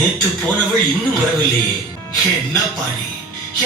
நேற்று போனவள் இன்னும் வரவில்லையே. என்ன பாணி,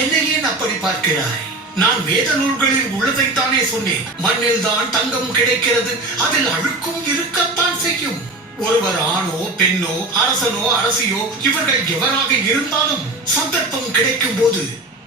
என்னை ஏன் அப்படி பார்க்கிறாய்? நான் வேத நூல்களில் உள்ளதைத்தானே சொன்னேன். மண்ணில் தான் தங்கம் கிடைக்கிறது, அதில் அழுக்கும் இருக்கத்தான் செய்யும். ஒருவர் ஆணோ பெண்ணோ அரசனோ அரசியோ இவர்கள் எவராக இருந்தாலும் சந்தர்ப்பம் கிடைக்கும் போது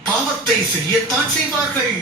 பாவத்தை செய்யத்தான் செய்வார்கள்.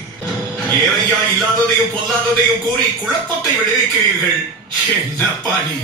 ஏழையா இல்லாததையும் பொல்லாததையும் கூறி குழப்பத்தை விளைவிக்கிறீர்கள். என்ன பாணி,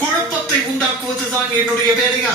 குழப்பத்தை உண்டாக்குவதுதான் என்னுடைய வேலையா?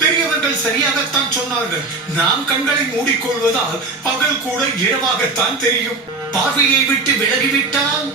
பெரியவர்கள் சரியாகத்தான் சொன்னார்கள். நாம் கண்களை மூடிக்கொள்வதால் பகல் கூட இரவாகத்தான் தெரியும். பார்வையை விட்டு விலகிவிட்டால்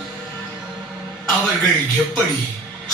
அவர்கள் எப்படி,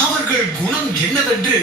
அவர்கள் குணம் என்னவென்று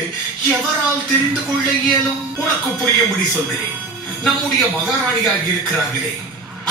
எவரால் தெரிந்து கொள்ள இயலும்? உனக்கு புரியும்படி சொல்கிறேன். நம்முடைய மகாராணியாக இருக்கிறார்களே,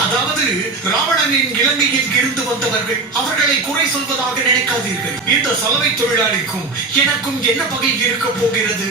அதாவது ராவணனின் இலங்கையில் இருந்து வந்தவர்கள், அவர்களை குறை சொல்வதாக நினைக்காதீர்கள். இந்த சலவை தொழிலாளிக்கும் எனக்கும் என்ன பகை இருக்க போகிறது?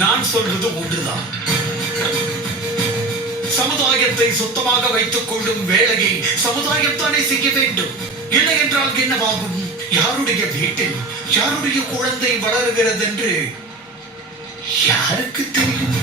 நான் சொல்வது ஒன்றுதான். சமுதாயத்தை சுத்தமாக வைத்துக் கொள்ளும் வேலையை சமுதாயம் தானே செய்ய வேண்டும். இல்லை என்றால் என்னவாகும்? யாருடைய வீட்டில் யாருடைய குழந்தை வளருகிறது என்று யாருக்கு தெரியும்?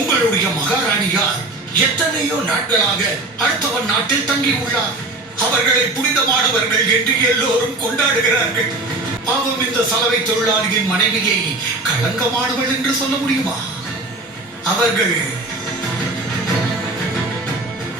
உங்களுடைய மகாராணியார் எத்தனையோ நாட்களாக அடுத்தவன் நாட்டில் தங்கி உள்ளார். அவர்களை புனிதமானவர்கள் என்று எல்லோரும் கொண்டாடுகிறார்கள். பாவம், இந்த சலவை தொழிலாளியின் மனைவியை களங்கமானவள் என்று சொல்ல முடியுமா? அவர்கள்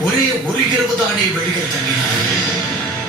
ஒரே ஒரு இரவு தானே வெளியில் தங்கினார்.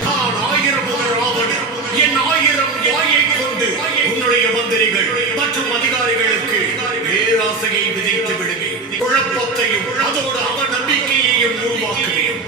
நான் 1000 ராவணன், என் 1000 வாயை கொண்டு உன்னுடைய மந்திரிகள் மற்றும் அதிகாரிகளுக்கு பேராசையை விதித்து விடுவேன். குழப்பத்தையும் அதோடு அவ நம்பிக்கையையும் உருவாக்குவேன்.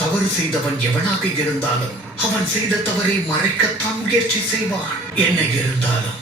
தவறு செய்தவன் எவனாக இருந்தாலும் அவன் செய்த தவறை மறைக்கத்தான் முயற்சி செய்வான். என்ன இருந்தாலும்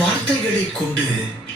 வார்த்தைகளை கொண்டு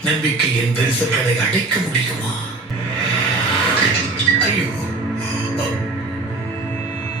நம்பிக்கையின் பெருசுகளை அடைக்க முடியுமா? ஐயோ,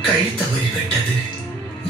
கை தவறிவிட்டது.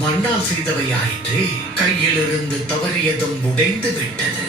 மண்ணால் செய்தவை ஆயிற்றே. கையிலிருந்து தவறியதும் உடைந்து விட்டது.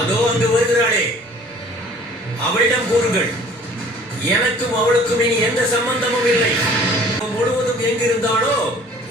அதோ அங்கு வருகிறாளே, அவளிடம் கூறுங்கள், எனக்கும் அவளுக்கும் இனி எந்த சம்பந்தமும் இல்லை. முழுவதும் எங்கிருந்தாலோ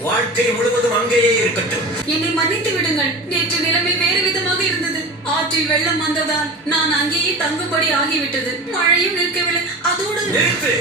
வாழ்க்கை முழுவதும் அங்கேயே இருக்கட்டும். என்னை மன்னித்து விடுங்கள். நேற்று நிலைமை வேறு விதமாக இருந்தது. ஆற்றில் வெள்ளம் வந்ததால் நான் அங்கேயே தங்கும்படி ஆகிவிட்டது. மழையும் நிற்கவில்லை. அதோடு நிறுத்து.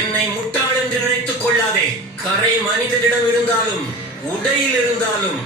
என்னை முட்டாள் என்று நினைத்துக் கொள்ளாதே. கரை மனிதனிடம் இருந்தாலும் உடையில் இருந்தாலும்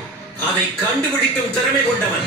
அதை கண்டுபிடிக்கும் திறமை கொண்டவன்.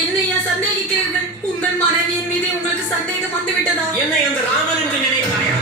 என்னையா சந்தேகிக்கிறீர்கள்? உங்கள் மனைவியின் மீது உங்களுக்கு சந்தேகம் வந்துவிட்டதா? என்னை அந்த ராமன் என்று நினைத்தாயா?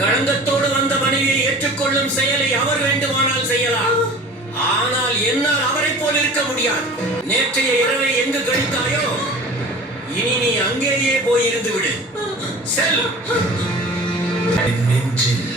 களங்கத்தோடு வந்த மனைவியை ஏற்றுக்கொள்ளும் செயலை அவர் வேண்டுமானால் செய்யலாம். ஆனால் என்னால் அவரை போல் இருக்க முடியாது. நேற்றைய இரவை எங்கு கழித்தாயோ, இனி நீ அங்கேயே போயிருந்து விடு. செல். நெஞ்சில்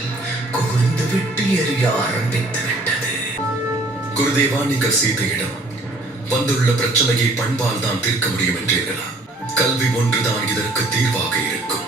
கொழுந்து விட்டு எரிய ஆரம்பித்து விட்டது. குருதேவா, நீங்கள் சீதையிடம் வந்துள்ள பிரச்சனையை பண்பால் தான் தீர்க்க முடியும் என்றீர்களா? கல்வி ஒன்றுதான் இதற்கு தீர்வாக இருக்கும்.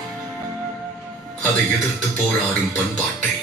அதை எதிர்த்து போராடும் பண்பாட்டை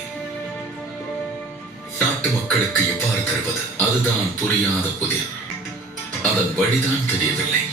நாட்டு மக்களுக்கு எவ்வாறு தருவது? அதுதான் புரியாத புதிர். அதன் வழிதான் தெரியவில்லை.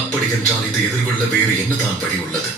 அப்படி என்றால் இதை எதிர்கொள்ள வேறு என்னதான் வழி உள்ளது?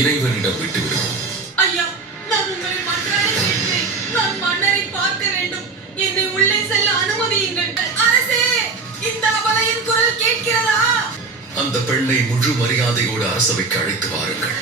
இறைவனிடம் விட்டுவிடுவோம். ஐயா, நான் உங்களை மன்றாட கேட்கிறேன். நான் மன்னரை பார்க்க வேண்டும். என்னை உள்ளே செல்ல அனுமதியுங்கள். அரசே, இந்த அபலையின் குரல் கேட்கிறதா? அந்த பெண்ணை முழு மரியாதையோடு அரசவைக்கு அழைத்து வாருங்கள்.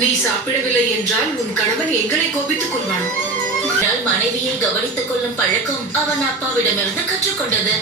நீ சாப்பிடவில்லை என்றால் உன் கணவன் எங்களை கோபித்துக் கொள்வான். மனைவியை கவனித்துக் கொள்ளும் பழக்கம் அவன் அப்பாவிடமிருந்து கற்றுக்கொண்டது.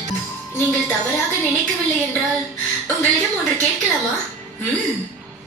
நீங்கள் தவறாக நினைக்கவில்லை என்றால் உங்களிடம் ஒன்று கேட்கலாமா?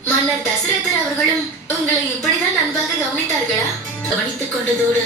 மன்னர் தசரதர் அவர்களும் உங்களை இப்படிதான் அன்பாக கவனித்தார்களா? கவனித்துக் கொண்டதோடு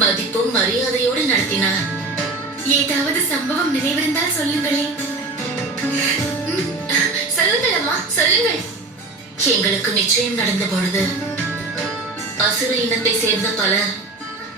மதிப்பும் மரியாதையோடு நடத்தினார். ஏதாவது சம்பவம் நினைவிருந்தால் சொல்லுங்களேன். சொல்லுங்கள் அம்மா, சொல்லுங்கள். எங்களுக்கு நிச்சயம் நடந்த பொழுது அசுர இனத்தை சேர்ந்த பலர்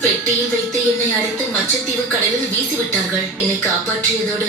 பெட்டியில் வைத்து என்னை அடைத்து மச்சத்தீவு கடலில் வீசிவிட்டார்கள். என்னை காப்பாற்றியதோடு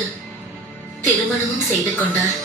திருமணமும் செய்து கொண்டார்.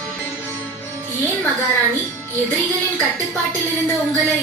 ஏன் மகாராணி, எதிரிகளின் கட்டுப்பாட்டில் இருந்த உங்களை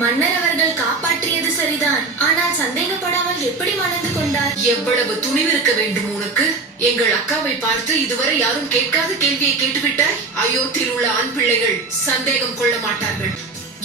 மன்னர் அவர்கள் காப்பாற்றியது சரிதான், ஆனால் சந்தேகப்படாமல் எப்படி மணந்து கொண்டார்? எவ்வளவு துணிவிருக்க வேண்டும் உனக்கு? எங்கள் அக்காவை பார்த்து இதுவரை யாரும் கேட்காத கேள்வியை கேட்டுவிட்டாய். அயோத்தியில் உள்ள ஆண் பிள்ளைகள் சந்தேகம் கொள்ள மாட்டார்கள்.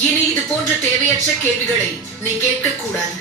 இனி இது போன்ற தேவையற்ற கேள்விகளை நீ கேட்க கூடாது.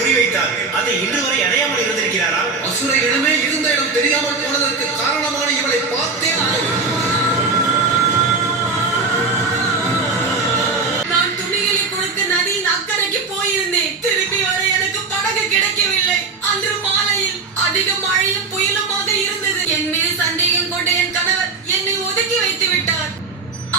குறிவைத்தார் அதை இன்று வரை அடையாமல் இருந்திருக்கிறாரா? அசுரர்களிடமே இருந்த இடம் தெரியாமல் போனதற்கு காரணமான இவளை பார்த்தே நான் துணிகளை கொடுக்க நதியின் அக்கறைக்கு போயிருந்தேன். திரும்பி வர எனக்கு படகு கிடைக்கவில்லை. அன்று மாலையில் அதிக மழையும் புயலுமாக இருந்தது. என் மீது சந்தேகம் கொண்ட என் கணவர் என்னை ஒதுக்கி வைத்து விட்டார்.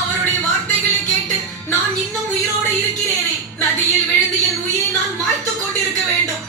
அவருடைய வார்த்தைகளை கேட்டு நான் இன்னும் உயிரோடு இருக்கிறேனே. நதியில் விழுந்து என் உயிரை நான் மாய்த்துக் கொண்டிருக்க வேண்டும்.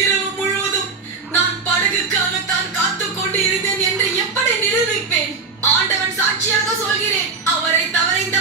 இரவு முழுவதும் நான் படகுக்காகத்தான் காத்துக் கொண்டு இருந்தேன் என்று எப்படி நிரூபிப்பேன்? ஆண்டவன் சாட்சியாக சொல்கிறேன். அவரை தவிர இந்த